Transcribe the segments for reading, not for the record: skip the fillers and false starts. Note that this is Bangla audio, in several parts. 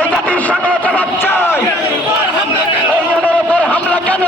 এই জাতিসংঘ জবাব চাই। এই ইরানের উপর হামলা কেন?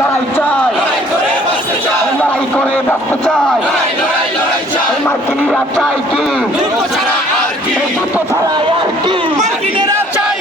লড়াই চাই, লড়াই করে বাঁচতে চাই। মার্কিনীরা চাই কি? যুদ্ধ ছাড়া আর কি? মার্কিনীরা চাই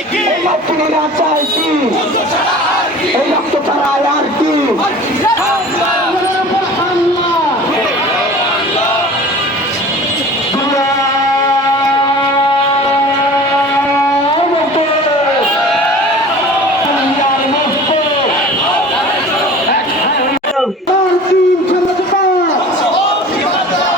কি? এই রক্ত ছাড়া আর কি?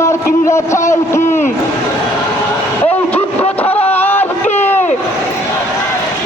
মার্কিনীরা চাই কি? এই যুদ্ধ ছাড়া আর কি?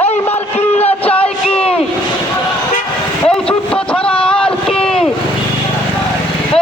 এই মার্কিনীরা চাই কি? এই যুদ্ধ ছাড়া আর কি?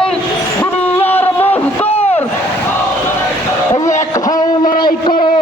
এই দুনিয়ার মজদুর এই এক হাও লড়াই করো।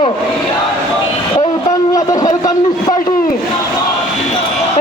এই বাংলাদেশের কমিউনিস্ট পার্টি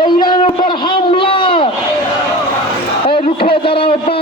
এই ইরানের উপর হামলা এই রুখে দাঁড়াও।